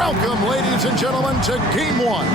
Welcome, ladies and gentlemen, to Game 1.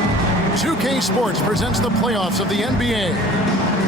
2K Sports presents the playoffs of the NBA.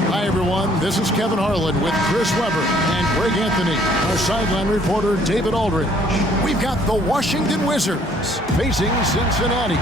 Hi, everyone. This is Kevin Harlan with Chris Webber and Greg Anthony. Our sideline reporter, David Aldridge. We've got the Washington Wizards facing Cincinnati.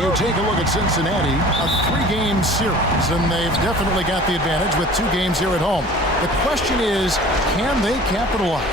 You take a look at Cincinnati, a 3-game series, and they've definitely got the advantage with 2 games here at home. The question is, can they capitalize?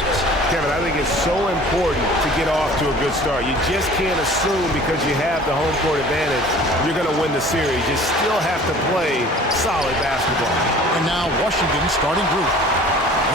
Kevin, I think it's so important to get off to a good start. You just can't assume because you have the home court advantage, you're going to win the series. You still have to play solid basketball. And now Washington's starting group.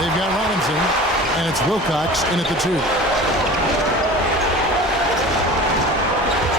They've got Robinson, and it's Wilcox in at the 2.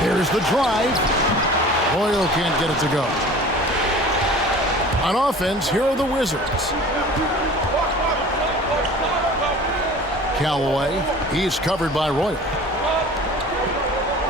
Here's the drive. Boyle can't get it to go. On offense, here are the Wizards. Callaway, he's covered by Royal.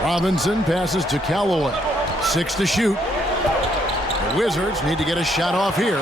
Robinson passes to Callaway. 6 to shoot. The Wizards need to get a shot off here.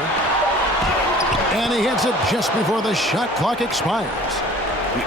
And he hits it just before the shot clock expires.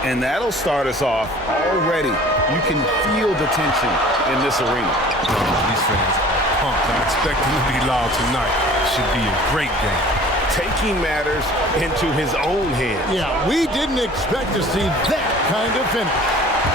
And that'll start us off already. You can feel the tension in this arena. These fans are pumped. I expect them to be loud tonight. Should be a great game. Taking matters into his own hands. Yeah, we didn't expect to see that kind of finish.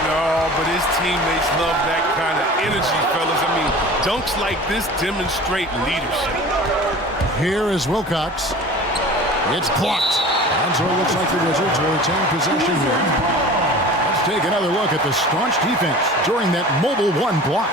No, but his teammates love that kind of energy, fellas. I mean, dunks like this demonstrate leadership. Here is Wilcox. It's blocked. And so it looks like the Wizards will retain possession here. Let's take another look at the staunch defense during that mobile 1 block.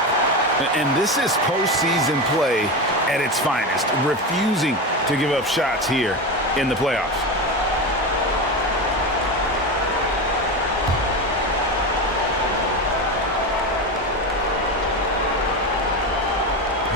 And this is postseason play at its finest, refusing to give up shots here in the playoffs.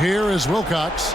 Here is Wilcox.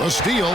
The steal.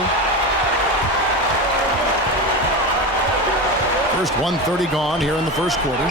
First 1:30 gone here in the first quarter.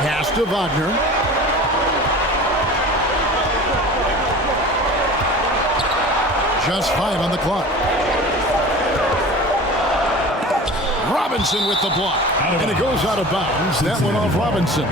Pass to Wagner. Just 5 on the clock. Robinson with the block. And it goes out of bounds. That one off Robinson.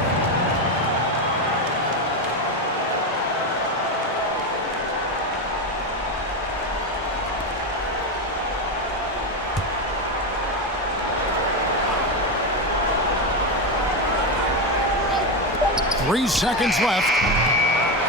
Three seconds left.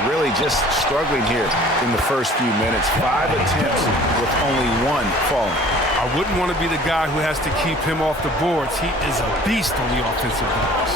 Really just struggling here in the first few minutes. 5 attempts with only 1 falling. I wouldn't want to be the guy who has to keep him off the boards. He is a beast on the offensive glass.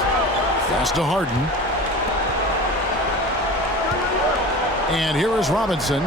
Pass to Harden. And here is Robinson.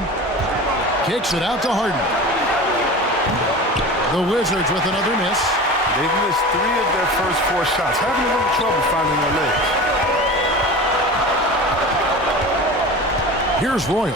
Kicks it out to Harden. The Wizards with another miss. They've missed 3 of their first 4 shots. Having a little trouble finding their legs. Here's Royal.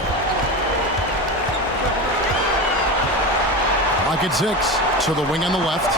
Lock at 6 to the wing on the left.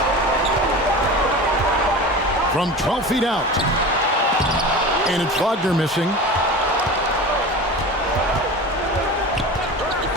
From 12 feet out. And it's Wagner missing.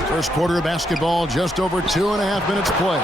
First quarter of basketball, just over 2.5 minutes play.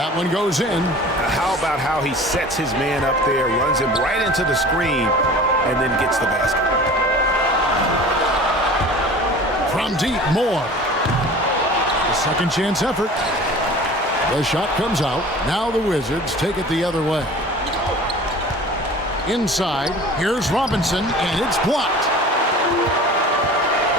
That one goes in. How about how he sets his man up there, runs him right into the screen, and then gets the basket. From deep, Moore. The second chance effort. The shot comes out. Now the Wizards take it the other way. Inside, here's Robinson, and it's blocked.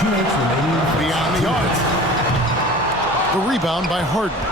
2 minutes remaining. Beyond the arc. The rebound by Harden.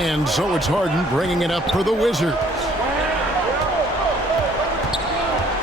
And so it's Harden bringing it up for the Wizards.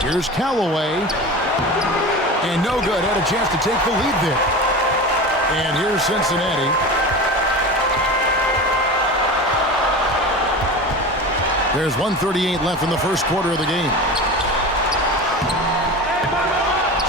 Here's Callaway. And no good. Had a chance to take the lead there. And here's Cincinnati. There's 1:38 left in the first quarter of the game.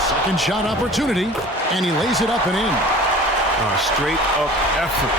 Second shot opportunity. And he lays it up and in. Straight up effort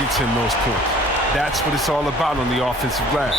gets him those points. That's what it's all about on the offensive glass.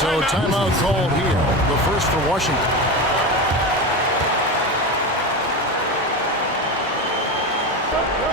So timeout called here. The first for Washington.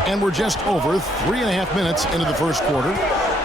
And we're just over 3.5 minutes into the first quarter.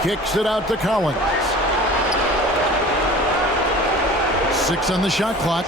Kicks it out to Collins. 6 on the shot clock.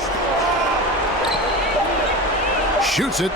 Shoots it.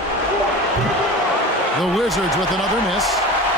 The Wizards with another miss.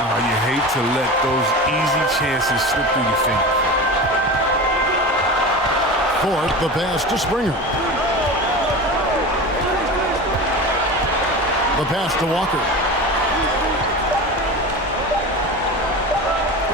Oh, you hate to let those easy chances slip through your fingers. Thorpe, the pass to Springer. The pass to Walker.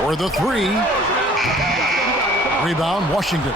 For the three. Rebound, Washington.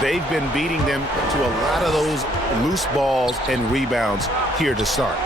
They've been beating them to a lot of those loose balls and rebounds here to start.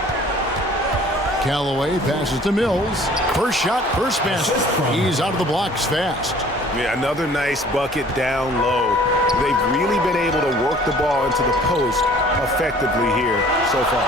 Callaway passes to Mills. First shot, first basket. He's out of the blocks fast. Yeah, another nice bucket down low. They've really been able to work the ball into the post effectively here so far.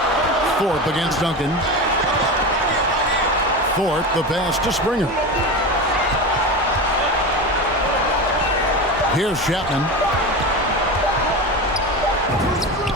Thorpe against Duncan. Thorpe, the pass to Springer. Here's Chapman.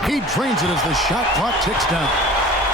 He drains it as the shot clock ticks down.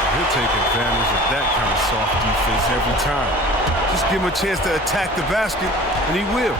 He'll take advantage of that kind of soft defense every time. Just give him a chance to attack the basket, and he will.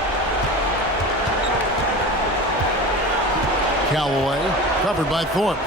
Callaway, covered by Thorpe.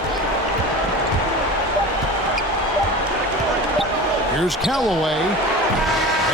Here's Callaway.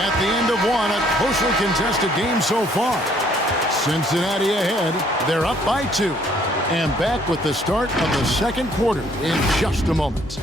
At the end of one, a closely contested game so far. Cincinnati ahead. They're up by 2. And back with the start of the second quarter in just a moment.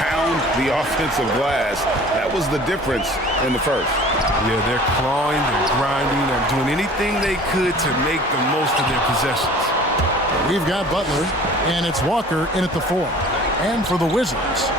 Pound the offensive glass. That was the difference in the first. Yeah, they're clawing, they're grinding, they're doing anything they could to make the most of their possessions. We've got Butler, and it's Walker in at the 4. And for the Wizards,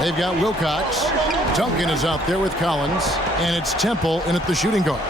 they've got Wilcox. Duncan is out there with Collins, and it's Temple in at the shooting guard.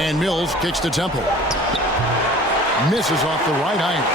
And Mills kicks to Temple. Misses off the right iron.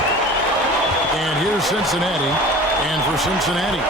And here's Cincinnati. And for Cincinnati,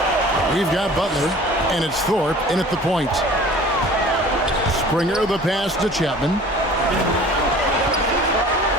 we've got Butler, and it's Thorpe in at the point. Springer, the pass to Chapman.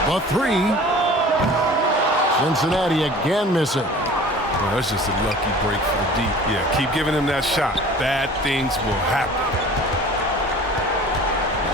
The 3. Cincinnati again missing. Well, that's just a lucky break for the deep. Yeah, keep giving him that shot. Bad things will happen.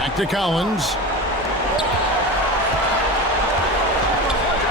Back to Collins.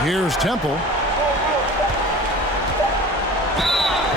Here's Temple.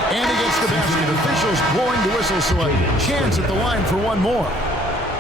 And he gets the basket. Officials blowing the whistle, so a chance at the line for one more.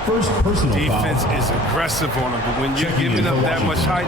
First personal Defense foul. is aggressive on him, but when you're giving up that much height,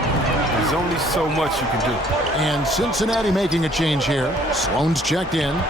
there's only so much you can do. And Cincinnati making a change here. Sloan's checked in.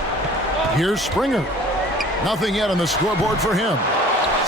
Here's Springer. Nothing yet on the scoreboard for him.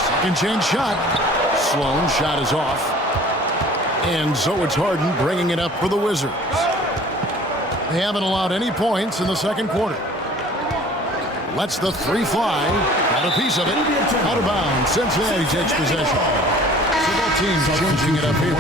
Second change shot. Sloan's shot is off. And so it's Harden bringing it up for the Wizards. They haven't allowed any points in the second quarter. Lets the 3 fly. Got a piece of it. Out of bounds. Cincinnati takes possession. So both teams changing it up here.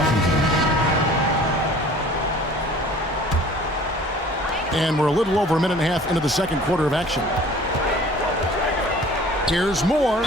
And we're a little over a minute and a half into the second quarter of action. Here's Moore.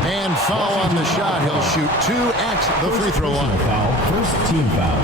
And foul on the shot. He'll shoot 2 at the free throw line. First team foul.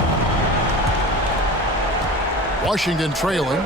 Washington trailing.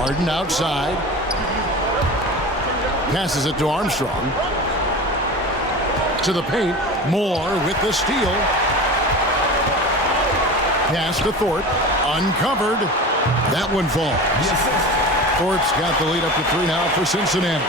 Harden outside. Passes it to Armstrong. To the paint. Moore with the steal. Pass to Thorpe. Uncovered. That one falls. Thorpe's got the lead up to 3 now for Cincinnati.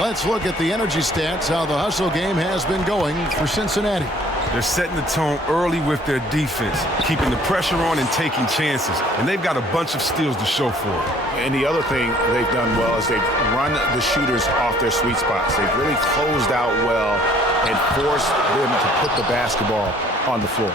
Let's look at the energy stats, how the hustle game has been going for Cincinnati. They're setting the tone early with their defense, keeping the pressure on and taking chances. And they've got a bunch of steals to show for it. And the other thing they've done well is they've run the shooters off their sweet spots. They've really closed out well and forced them to put the basketball on the floor.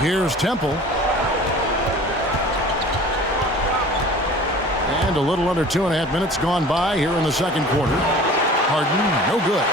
Here's Temple. And a little under 2.5 minutes gone by here in the second quarter. Harden, no good.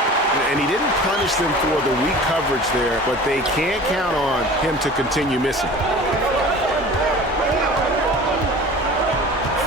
And he didn't punish them for the weak coverage there, but they can't count on him to continue missing.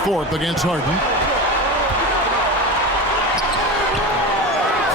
Thorpe against Harden.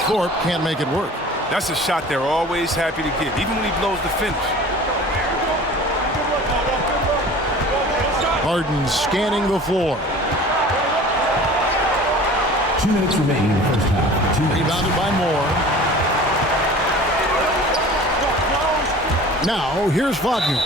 Thorpe can't make it work. That's a shot they're always happy to get, even when he blows the finish. Harden scanning the floor. 2 minutes remaining in the first half. Rebounded by Moore. Now, here's Wagner.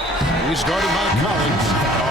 He's guarded by Collins.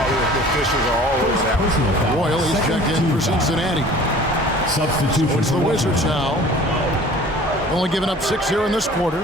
The officials are all over that. Personal foul. Royal, he's Second checked in team for foul. Cincinnati. Substitution. It's the for Wizards Washington. now. Only given up 6 here in this quarter.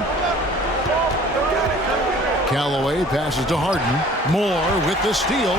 Callaway passes to Harden. Moore with the steal.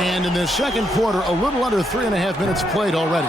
And in the second quarter, a little under 3.5 minutes played already.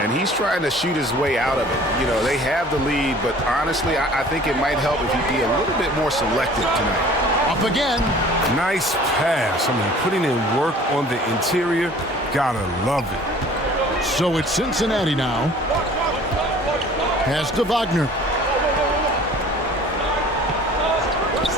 And he's trying to shoot his way out of it. You know, they have the lead, but honestly, I think it might help if he'd be a little bit more selective tonight. Up again. Nice pass. I mean, putting in work on the interior. Gotta love it. So it's Cincinnati now. Pass to Wagner.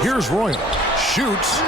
Here's Royal. Shoots.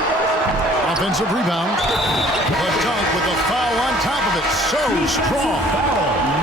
Offensive rebound. The dunk with a foul on top of it. So strong.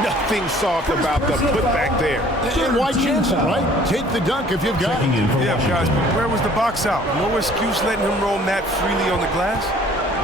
Nothing soft about the putback there. And why chance it, right? Take the dunk if you've got Checking it. in for Yeah, Washington. guys, but where was the box out? No excuse letting him roam that freely on the glass?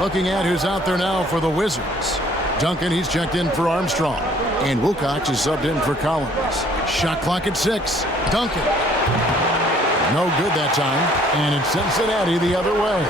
Looking at who's out there now for the Wizards. Duncan, he's checked in for Armstrong. And Wilcox is subbed in for Collins. Shot clock at 6. Duncan. No good that time. And it's Cincinnati the other way.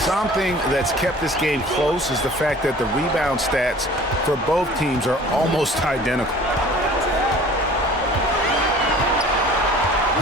Something that's kept this game close is the fact that the rebound stats for both teams are almost identical.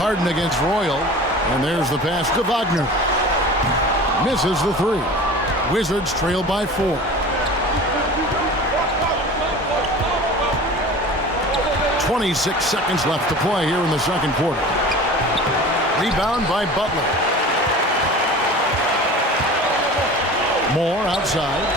Harden against Royal. And there's the pass to Wagner. Misses the 3. Wizards trail by 4. 26 seconds left to play here in the second quarter. Rebound by Butler. Moore outside.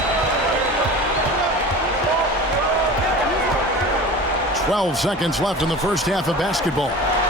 12 seconds left in the first half of basketball.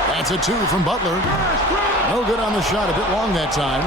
That's a 2 from Butler. No good on the shot, a bit long that time.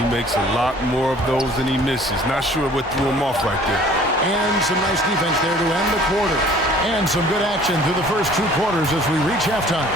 He makes a lot more of those than he misses. Not sure what threw him off right there. And some nice defense there to end the quarter. And some good action through the first 2 quarters as we reach halftime.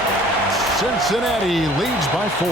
Cincinnati leads by 4.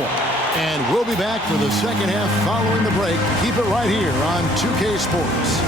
And we'll be back for the second half following the break. Keep it right here on 2K Sports.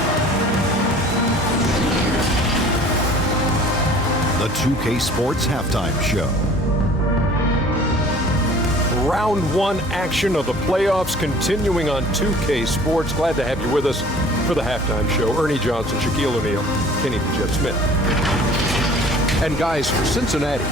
The 2K Sports Halftime Show. Round 1 action of the playoffs continuing on 2K Sports. Glad to have you with us for the halftime show. Ernie Johnson, Shaquille O'Neal, Kenny the Jet Smith. And guys, for Cincinnati,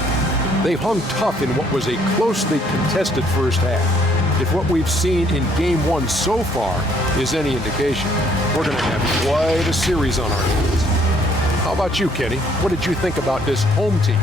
they've hung tough in what was a closely contested first half. If what we've seen in Game 1 so far is any indication, we're going to have quite a series on our hands. How about you, Kenny? What did you think about this home team?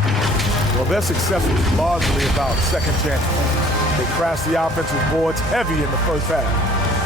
Well, their success was largely about second chance points. They crashed the offensive boards heavy in the first half.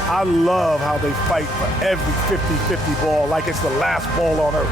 I love how they fight for every 50-50 ball like it's the last ball on earth.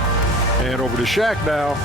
And over to Shaq now.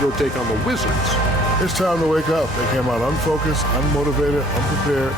Your take on the Wizards. It's time to wake up. They came out unfocused, unmotivated, unprepared,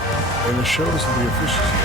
and it showed us the efficiency.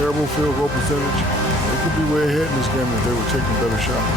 Terrible field goal percentage. They could be way ahead in this game if they were taking better shots.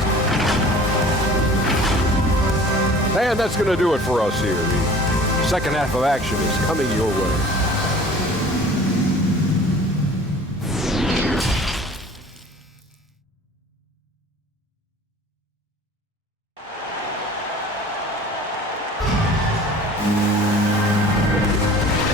And that's going to do it for us here. The second half of action is coming your way.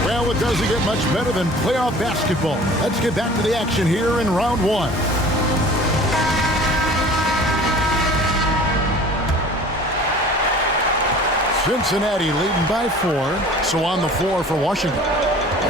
Well, it doesn't get much better than playoff basketball. Let's get back to the action here in round 1. Cincinnati leading by 4. So on the floor for Washington.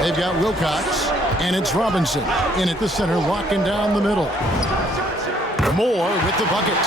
They've got Wilcox, and it's Robinson in at the center, locking down the middle. Moore with the bucket.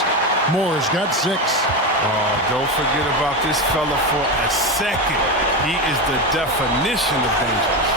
Moore's got 6. Oh, don't forget about this fella for a second. He is the definition of dangerous.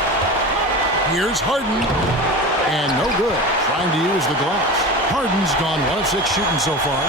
Here's Harden. And no good. Trying to use the glass. Harden's gone 1 of 6 shooting so far.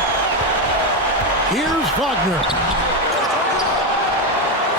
Here's Wagner.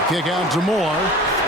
Kick out to Moore.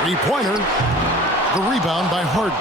3-pointer. The rebound by Harden.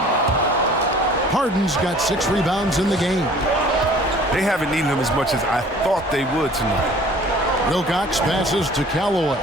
Harden's got 6 rebounds in the game. They haven't needed him as much as I thought they would tonight. Wilcox passes to Callaway.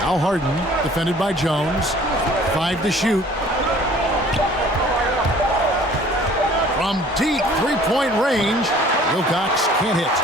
Now Harden, defended by Jones. 5 to shoot. From deep 3-point range, Wilcox can't hit.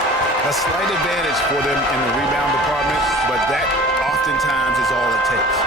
A slight advantage for them in the rebound department, but that oftentimes is all it takes.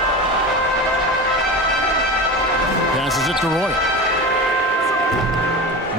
Passes it to Roy.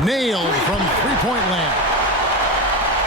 Nailed from three-point land.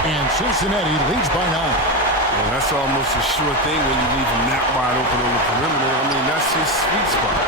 And Cincinnati leads by 9. Well, that's almost a sure thing when you leave him that wide open on the perimeter. I mean, that's his sweet spot.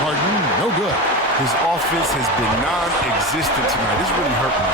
Harden, no good. His offense has been non-existent tonight. It's really hurting him.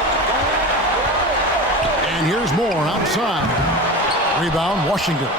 And here's Moore outside. Rebound, Washington.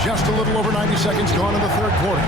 Just a little over 90 seconds gone in the third quarter.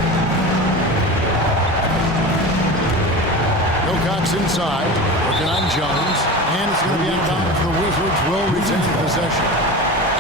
Wilcox inside, working on Jones, and it's going to be out of bounds. The Wizards will retain possession.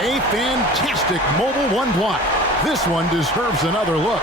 A fantastic mobile one block. This one deserves another look.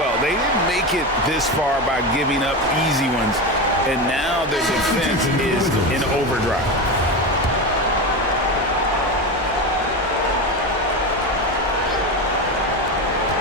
Well, they didn't make it this far by giving up easy ones, and now their defense is in overdrive.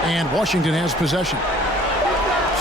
And Washington has possession.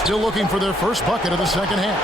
Still looking for their first bucket of the second half.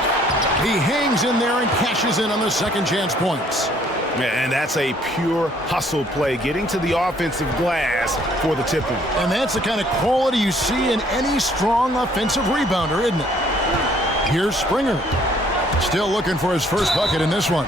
He hangs in there and cashes in on the second chance points. Yeah, and that's a pure hustle play, getting to the offensive glass for the tip-in. And that's the kind of quality you see in any strong offensive rebounder, isn't it? Here's Springer. Still looking for his first bucket in this one.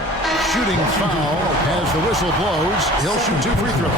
Shooting foul as the whistle blows. He'll shoot 2 free throws.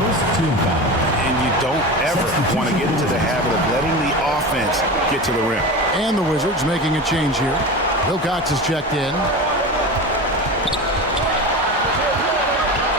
First team foul. And you don't ever want to get into the habit of letting the offense get to the rim. And the Wizards making a change here. Wilcox is checked in.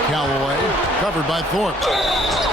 Callaway covered by Thorpe.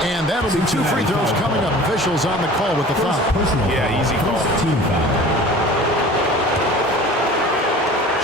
And that'll be 2 free throws coming up. Officials on the call with the foul. Yeah, easy call. Team foul.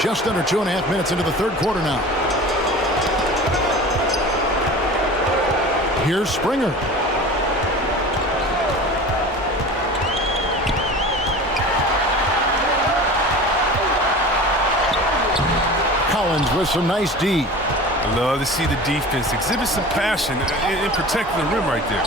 Just under 2.5 minutes into the third quarter now. Here's Springer. Collins with some nice D. I love to see the defense exhibit some passion in protecting the rim right there.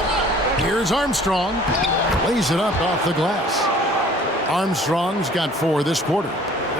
Here's Armstrong. Lays it up off the glass. Armstrong's got 4 this quarter.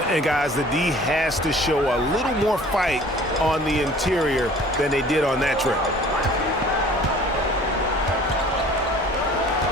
And guys, the D has to show a little more fight on the interior than they did on that trip.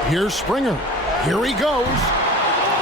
Here's Springer. Here he goes.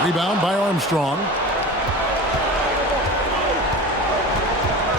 Rebound by Armstrong.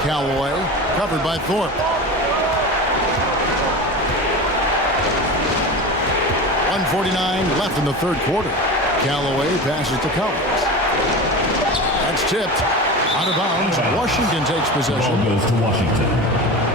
Callaway covered by Thorpe. 1:49 left in the third quarter. Callaway passes to Collins. That's tipped. Out of bounds. Washington takes possession. Ball goes to Washington.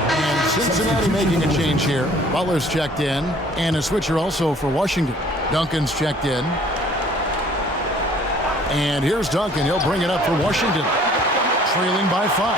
And Cincinnati making a change here. Butler's checked in. And a switcher also for Washington. Duncan's checked in. And here's Duncan. He'll bring it up for Washington. Trailing by 5.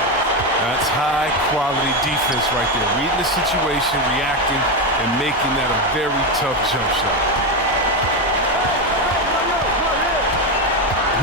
That's high-quality defense right there. Reading the situation, reacting, and making that a very tough jump shot.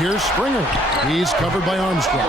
Here's Springer. He's covered by Armstrong.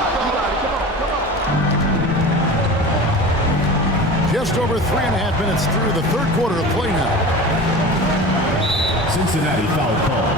Just over 3.5 minutes through the third quarter of play now. Cincinnati foul call.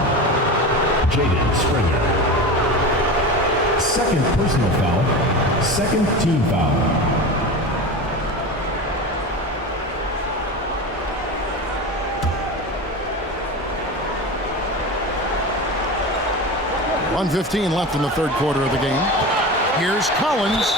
Jaden Springer. Second personal foul. Second team foul. .115 left in the third quarter of the game. Here's Collins.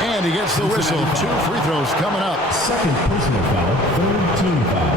And he gets the whistle. 2 free throws coming up. Second personal foul. Third team foul.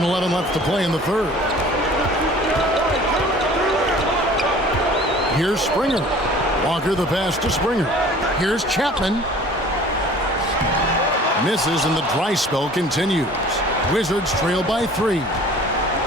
1:11 left to play in the third. Here's Springer. Walker the pass to Springer. Here's Chapman. Misses and the dry spell continues. Wizards trail by 3.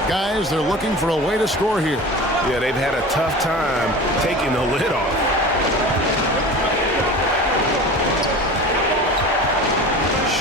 Guys, they're looking for a way to score here. Yeah, they've had a tough time taking the lid off.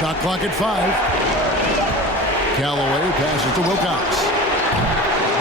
Shot clock at 5. Callaway passes to Wilcox.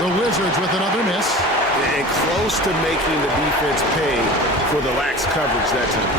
The Wizards with another miss. And close to making the defense pay for the lax coverage that time.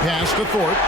Pass to Thorpe.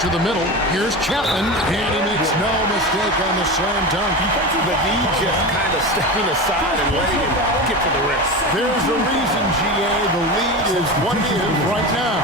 to the middle. Here's Chapman, and he makes no mistake on the slam dunk. The D just kind of stepping aside and letting him get to the rim. There's a reason, GA. The lead is what it is right now.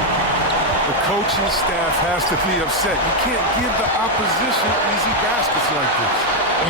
The coaching staff has to be upset. You can't give the opposition easy baskets like this.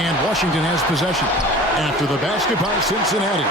And Washington has possession after the basket by Cincinnati.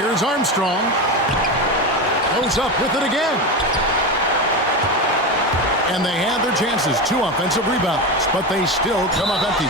Here's Armstrong. Goes up with it again. And they had their chances. 2 offensive rebounds, but they still come up empty.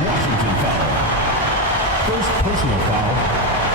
Washington foul. First personal foul.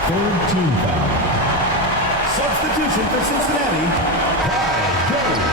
Third team foul. Substitution for Cincinnati. Kyle Jones.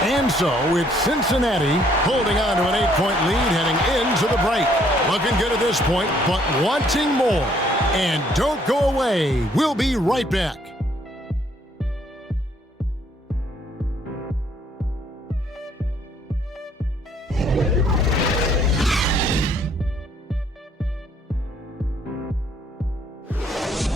And so it's Cincinnati holding on to an 8-point lead heading into the break. Looking good at this point, but wanting more. And don't go away. We'll be right back.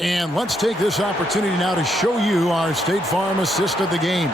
And let's take this opportunity now to show you our State Farm assist of the game.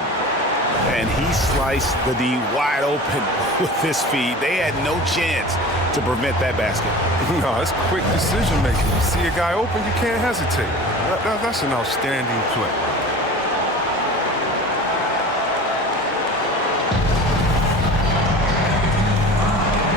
And he sliced the D wide open with his feed. They had no chance to prevent that basket. No, it's quick decision making. You see a guy open, you can't hesitate. That's an outstanding play.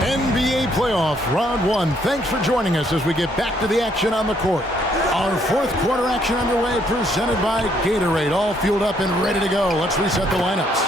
NBA playoff round 1. Thanks for joining us as we get back to the action on the court. Our 4th quarter action underway, presented by Gatorade. All fueled up and ready to go. Let's reset the lineups.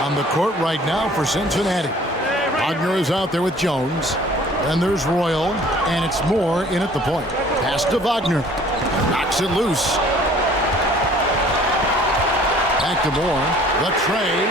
On the court right now for Cincinnati. Wagner is out there with Jones. Then there's Royal, and it's Moore in at the point. Pass to Wagner. Knocks it loose. Back to Moore. The tray.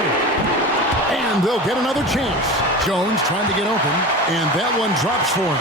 And they'll get another chance. Jones trying to get open, and that one drops for him.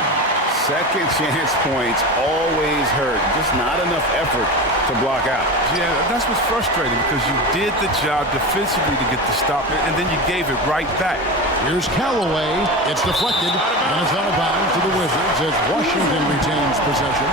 Second chance points always hurt. Just not enough effort to block out. Yeah, that's what's frustrating because you did the job defensively to get the stop, and then you gave it right back. Here's Callaway. It's deflected, and it's out of bounds to the Wizards as Washington retains possession.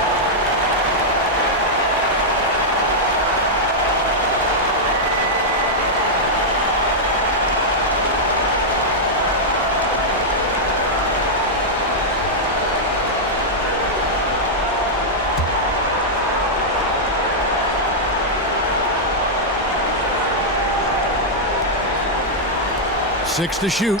Six to shoot.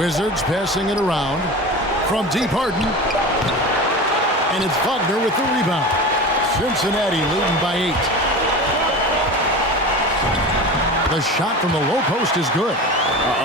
Wizards passing it around from deep. Harden. And it's Wagner with the rebound. Cincinnati leading by 8. The shot from the low post is good.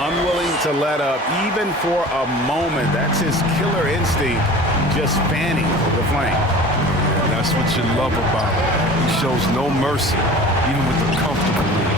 Unwilling to let up even for a moment. That's his killer instinct, just fanning the flame. And that's what you love about him. He shows no mercy, even with the comfortable lead.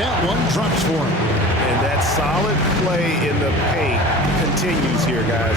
That one drops for him. And that solid play in the paint continues here, guys.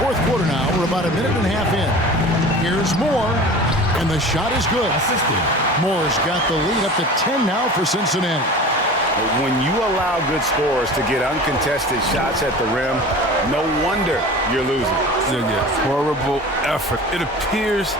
4th quarter now. We're about a minute and a half in. Here's Moore, and the shot is good. Assisted. Moore's got the lead up to 10 now for Cincinnati. When you allow good scorers to get uncontested shots at the rim, no wonder you're losing. Yeah. Horrible effort. It appears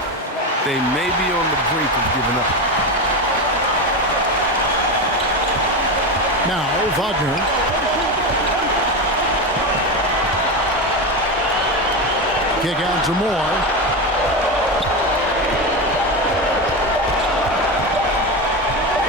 they may be on the brink of giving up. Now, Wagner. Kick out to Moore.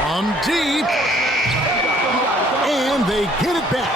From deep. And they get it back.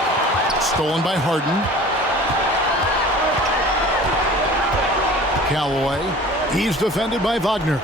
Stolen by Harden. Callaway. He's defended by Wagner.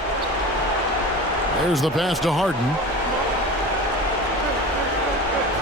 There's the pass to Harden.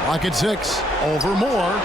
Clock at 6. Over Moore.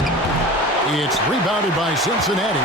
It's rebounded by Cincinnati.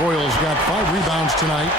Royals got 5 rebounds tonight.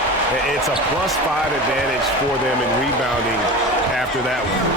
It's a +5 advantage for them in rebounding after that one.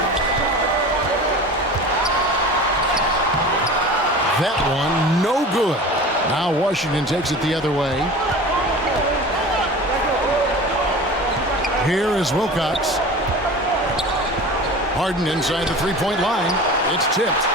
That one, no good. Now Washington takes it the other way. Here is Wilcox. Harden inside the three-point line. It's tipped.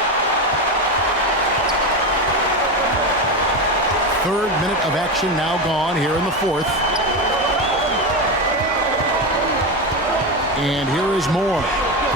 third minute of action now gone here in the fourth. And here is Moore.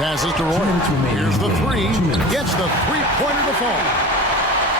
Passes to Roy. Here's the three. Gets the three-pointer to fall.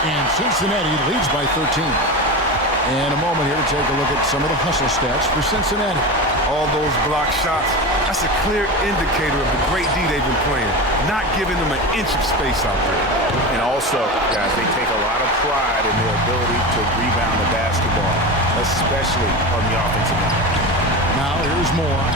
And Cincinnati leads by 13. And a moment here to take a look at some of the hustle stats for Cincinnati. All those block shots, that's a clear indicator of the great D they've been playing, not giving them an inch of space out there. And also, guys, they take a lot of pride in their ability to rebound the basketball, especially on the offensive end. Now here's Moore.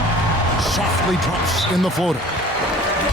Softly drops in the floater.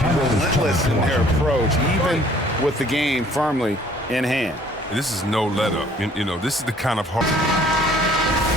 Relentless in their approach, even with the game firmly in hand. This is no let up. You know, this is the kind of hard.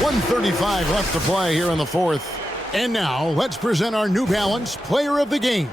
1:35 left to play here in the fourth. And now let's present our New Balance Player of the Game.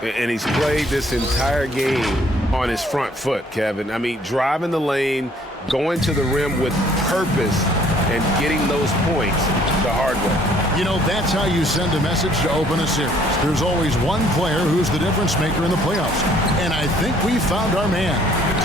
And he's played this entire game on his front foot, Kevin. I mean, driving the lane, going to the rim with purpose, and getting those points the hard way. You know, that's how you send a message to open a series. There's always one player who's the difference maker in the playoffs. And I think we found our man.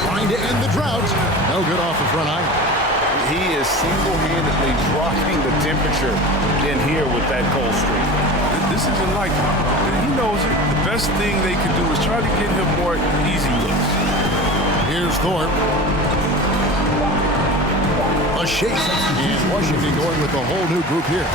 Trying to end the drought. No good off the front iron. He is single-handedly dropping the temperature in here with that cold streak. This isn't like him. He knows it. The best thing they can do is try to get him more easy looks. Here's Thorpe. A shake. And Washington going with a whole new group here.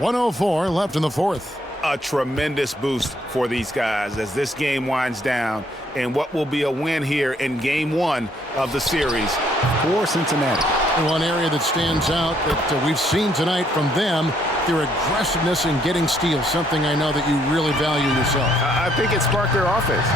1:04 left in the fourth. A tremendous boost for these guys as this game winds down and what will be a win here in game one of the series for Cincinnati. One area that stands out that we've seen tonight from them, their aggressiveness in getting steals, something I know that you really value yourself. I think it sparked their offense.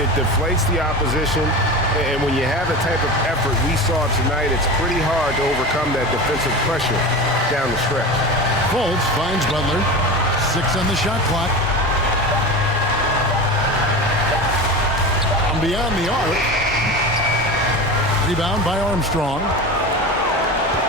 It deflates the opposition, and when you have the type of effort we saw tonight, it's pretty hard to overcome that defensive pressure down the stretch. Fultz finds Butler. 6 on the shot clock. From beyond the arc. Rebound by Armstrong.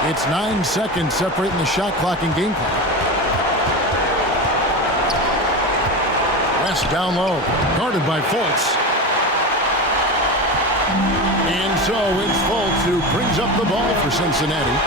It's 9 seconds separating the shot clock and game clock. West down low. Guarded by Fultz. And so it's Fultz who brings up the ball for Cincinnati.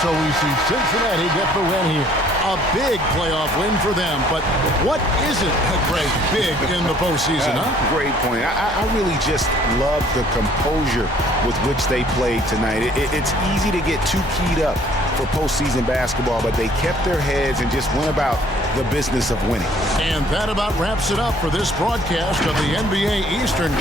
So we see Cincinnati get the win here. A big playoff win for them. But what isn't a great big in the postseason, huh? Great point. I really just love the composure with which they played tonight. It's easy to get too keyed up for postseason basketball, but they kept their heads and just went about the business of winning. And that about wraps it up for this broadcast of the NBA Eastern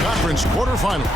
Conference quarterfinals.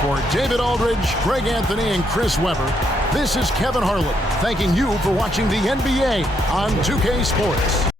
For David Aldridge, Greg Anthony, and Chris Webber, this is Kevin Harlan thanking you for watching the NBA on 2K Sports.